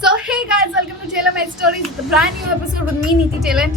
So hey guys, welcome to Taylor Made Stories. It's a brand new episode with me, Neeti Taylor. And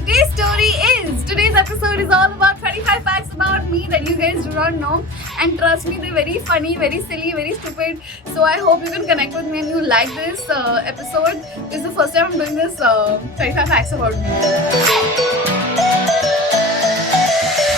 today's episode is all about 25 facts about me that you guys do not know. And trust me, they're very funny, very silly, very stupid. So I hope you can connect with me and you like this episode. This is the first time I'm doing this 25 facts about me.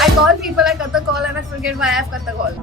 I call people, I cut the call and I forget why I've cut the call.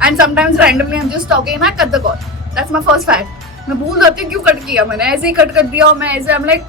And sometimes randomly I'm just talking and I cut the call. That's my first fact. मैं भूल जाती हूँ क्यों cut किया मैंने, ऐसे ही cut कर दिया और मैं ऐसे I'm like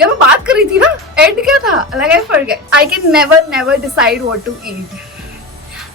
यार मैं बात कर रही थी ना, एंड क्या था, like I forget. I can never decide what to eat.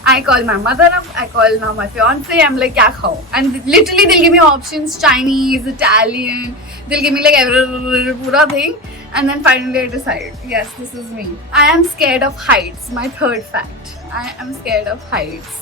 I call my mother up, I call now my fiance, I'm like क्या खाऊं, and literally they'll give me options, Chinese, Italian, they'll give me like every pura thing, and then finally I decide, yes, this is me. I am scared of heights. My third fact. I am scared of heights.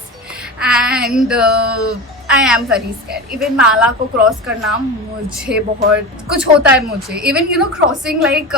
And I am very scared. Even नाला को cross करना मुझे बहुत कुछ होता है मुझे. Even crossing like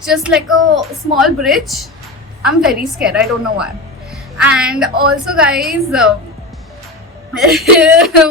just like a small bridge, I'm very scared. I don't know why. And also guys,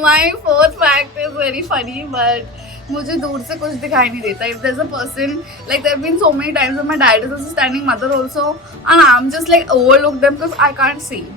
my fourth fact is very funny, but मुझे दूर से कुछ दिखाई नहीं देता. If there's a person, like there have been so many times when my dad is also standing, mother also, and I'm just like overlook them because I can't see.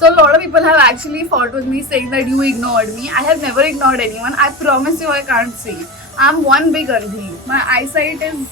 So a lot of people have actually fought with me saying that you ignored me. I have never ignored anyone. I promise you I can't see. I'm one big andhi. My eyesight is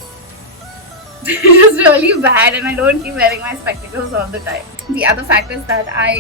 really bad and I don't keep wearing my spectacles all the time. The other fact is that I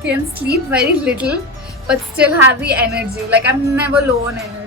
can sleep very little but still have the energy. Like I'm never low on energy.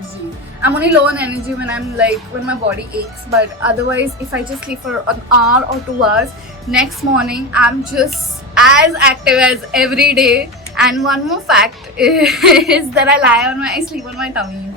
I'm only low on energy when my body aches, but otherwise if I just sleep for an hour or 2 hours, next morning I'm just as active as every day. And one more fact is that I sleep on my tummy.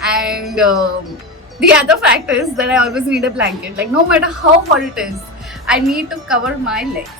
And the other fact is that I always need a blanket. Like no matter how hot it is, I need to cover my legs.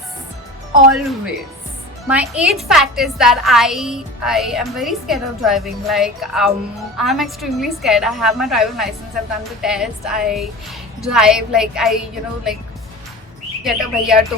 Always. My eighth fact is that I am very scared of driving. Like I'm extremely scared. I have my driving license. I've done the test. I drive. Like I get a bhaiya to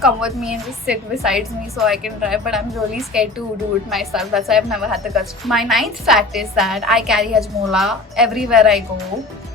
come with me and just sit beside me so I can drive. But I'm really scared to do it myself. That's why I've never had the guts. My ninth fact is that I carry hajmola everywhere I go.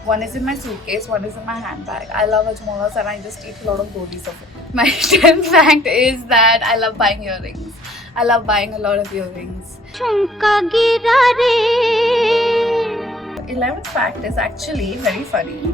One is in my suitcase, one is in my handbag. I love hajmolas and I just eat a lot of godies of it. My 10th fact is that I love buying earrings. I love buying a lot of earrings. 11th fact is actually very funny.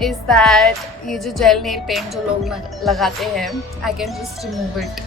Is that ये जो gel nail paint जो लोग लगाते हैं, I can just remove it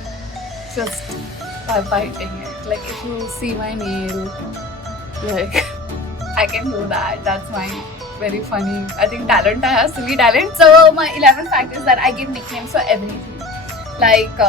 just by biting it. Like if you see my nail, like I can do that. That's my very funny, I think, talent. I have silly talent. So my 11th fact is that I give nicknames for everything. Like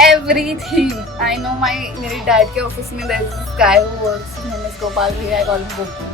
everything. I know मेरे dad के office में there's this guy who works. His name is Gopal. I call him Gopu.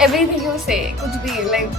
Everything you say, कुछ भी, like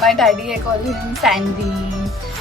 my daddy I call him Sandy.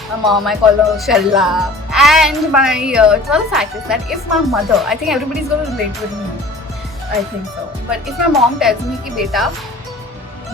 My mom I call her Shella. And my 12th fact is that if my mother, I think everybody's gonna relate with me. I think so. But if my mom tells me कि बेटा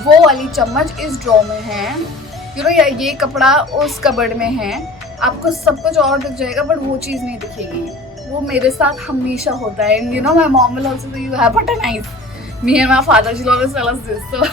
वो वाली चम्मच इस draw में है, या ये कपड़ा उस कबर्ड में है, आपको सब कुछ और दिख जाएगा बट वो चीज़ नहीं दिखेगी. वो मेरे साथ हमेशा होता है. And my mom will also say you have a nice. Me and my father, she'll always tell us this. So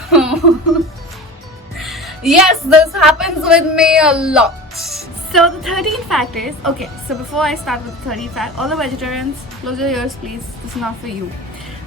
yes, this happens with me a lot. So the 13th fact is, okay, so before I start with the 13th fact, all the vegetarians, close your ears please, this is not for you.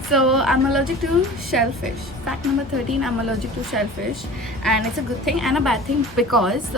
So I'm allergic to shellfish. Fact number 13, I'm allergic to shellfish. And it's a good thing and a bad thing because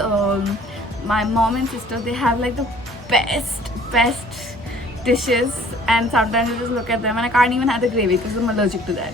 my mom and sister, they have like the best dishes, and sometimes I just look at them and I can't even have the gravy because I'm allergic to that.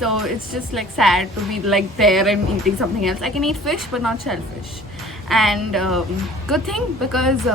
So it's just like sad to be like there and eating something else. I can eat fish but not shellfish. And good thing because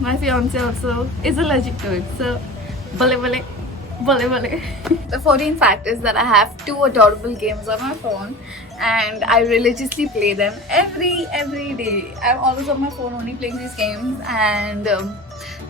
my fiance also is allergic to it. So bale. The 14th fact is that I have 2 adorable games on my phone and I religiously play them every day. I'm always on my phone only playing these games, and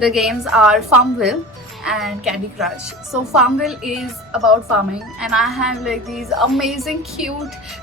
the games are Farmville and Candy Crush. So Farmville is about farming and I have like these amazing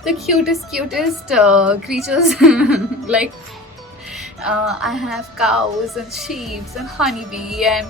the cutest creatures like I have cows and sheep and honeybee and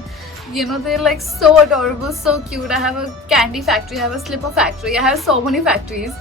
You know, they're like so adorable, so cute. I have a candy factory, I have a slipper factory, I have so many factories.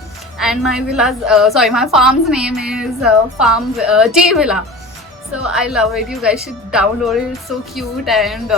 And my my farm's name is J Villa. So I love it. You guys should download it. It's so cute. And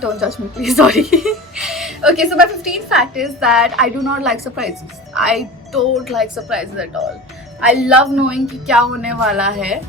don't judge me, please. Sorry. Okay, so my 15th fact is that I do not like surprises. I don't like surprises at all. I love knowing कि क्या होने वाला है,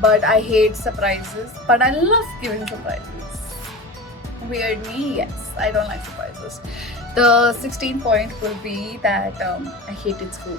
but I hate surprises. But I love giving surprises. Weird me, yes. I don't like surprises. The 16th point will be that I hated school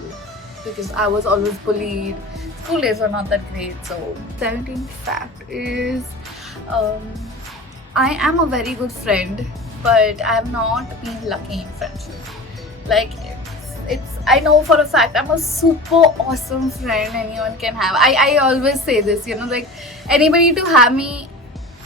because I was always bullied. School days were not that great. So 17th fact is I am a very good friend, but I have not been lucky in friendship. Like it's I know for a fact I'm a super awesome friend anyone can have. I always say this, you know, like anybody to have me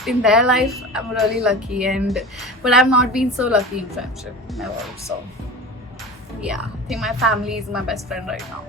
in their life, I'm really lucky, but I've not been so lucky in friendship, never. So yeah, I think my family is my best friend right now.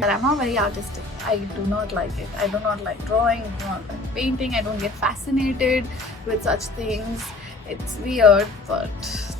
But I'm not very artistic. I do not like it. I do not like drawing, I do not like painting, I don't get fascinated with such things. It's weird, but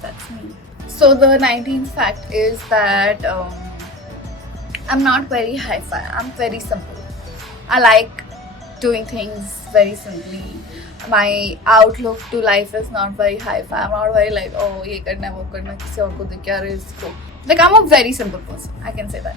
that's me. So the 19th fact is that I'm not very hi-fi. I'm very simple. I like doing things very simply. My outlook to life is not very hi-fi. I'm not very like, oh, ye karna, wo karna, kisi aur ko dekh ke, arey isko. Like, I'm a very simple person. I can say that.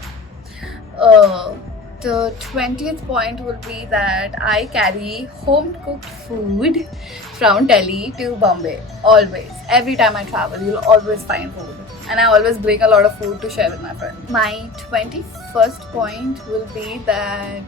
The 20th point will be that I carry home-cooked food from Delhi to Bombay. Always. Every time I travel, you'll always find food. And I always bring a lot of food to share with my friends. My 21st point will be that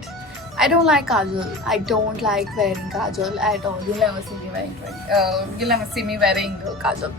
I don't like kajal. I don't like wearing kajal at all. You'll never see me wearing kajal.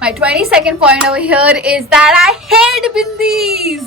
My 22nd point over here is that I hate bindis.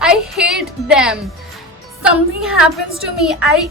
I hate them. Something happens to me, I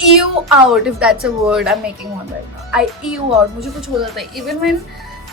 ew out, if that's a word. I'm making one right now. I ew out. मुझे कुछ हो जाता है. Even when,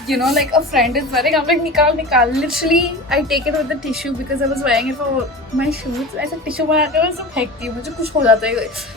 you know, like a friend is wearing, I'm like, निकाल. Literally, I take it with the tissue because I was wearing it for my shoots. ऐसा tissue बना के मैं सब फेंकती हूँ. मुझे कुछ हो जाता है.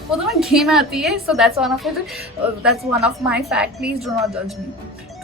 वो तो मैं घिन आती है. So that's one of it. That's one of my facts. Please do not judge me.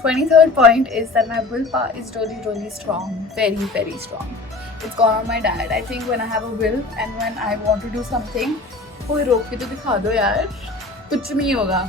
23rd point is that my willpower is really, really strong. Very, very strong. It's gone on my dad. I think when I have a will and when I want to do something, कोई रोक के तो दिखा दो यार, कुछ नहीं होगा.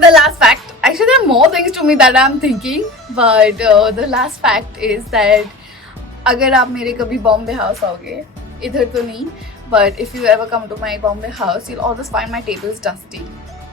The last fact, actually there are more things to me that I'm thinking, but the last fact is that अगर आप मेरे कभी बॉम्बे हाउस आओगे, इधर तो नहीं, but if you ever come to my Bombay house, you'll always find my tables dusty.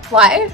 Why?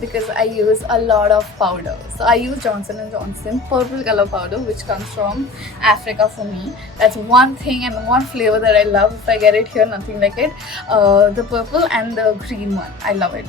Because I use a lot of powder. So I use Johnson & Johnson purple color powder, which comes from Africa for me. That's one thing and one flavor that I love. If I get it here, nothing like it. The purple and the green one. I love it.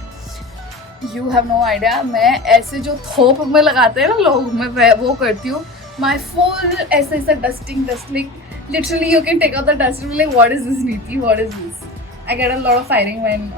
You have no idea. मैं ऐसे जो थोप में लगाते हैं ना लोग, मैं वो करती हूँ. My full ऐसे dusting. Literally, you can take out the dust and be like, what is this, Neeti? What is this? I get a lot of firing when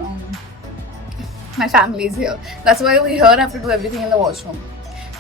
my family is here. That's why we here have to do everything in the washroom.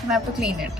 And I have to clean it.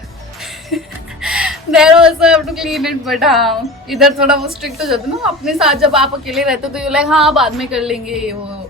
There also I have to clean it, but हाँ इधर थोड़ा वो strict हो जाता है ना. अपने साथ जब आप अकेले रहते हो तो you like हाँ बाद में कर लेंगे वो.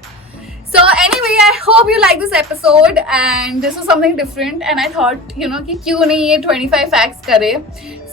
So anyway, I hope you like this episode and this was something different and I thought, you know, कि क्यों नहीं ये 25 facts करे.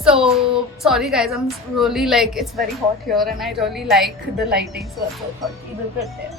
So sorry guys, I'm really like, it's very hot here and I really like the lighting, so that's why I thought इधर करते हैं.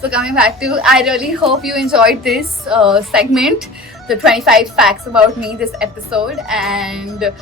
So coming back to, I really hope you enjoyed this segment, the 25 facts about me, this episode, and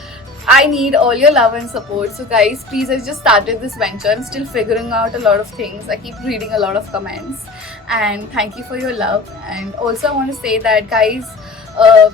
I need all your love and support. So guys, please, I just started this venture. I'm still figuring out a lot of things. I keep reading a lot of comments and thank you for your love. And also I want to say that guys,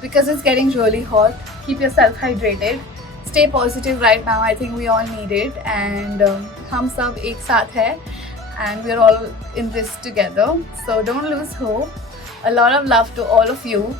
because it's getting really hot, keep yourself hydrated. Stay positive right now. I think we all need it. And hum sab ek saath hai. And we're all in this together. So don't lose hope. A lot of love to all of you.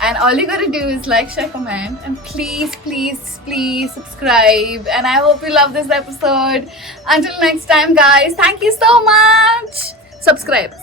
And all you gotta do is like, share, comment, and please, please, please subscribe. And I hope you love this episode. Until next time, guys, thank you so much. Subscribe.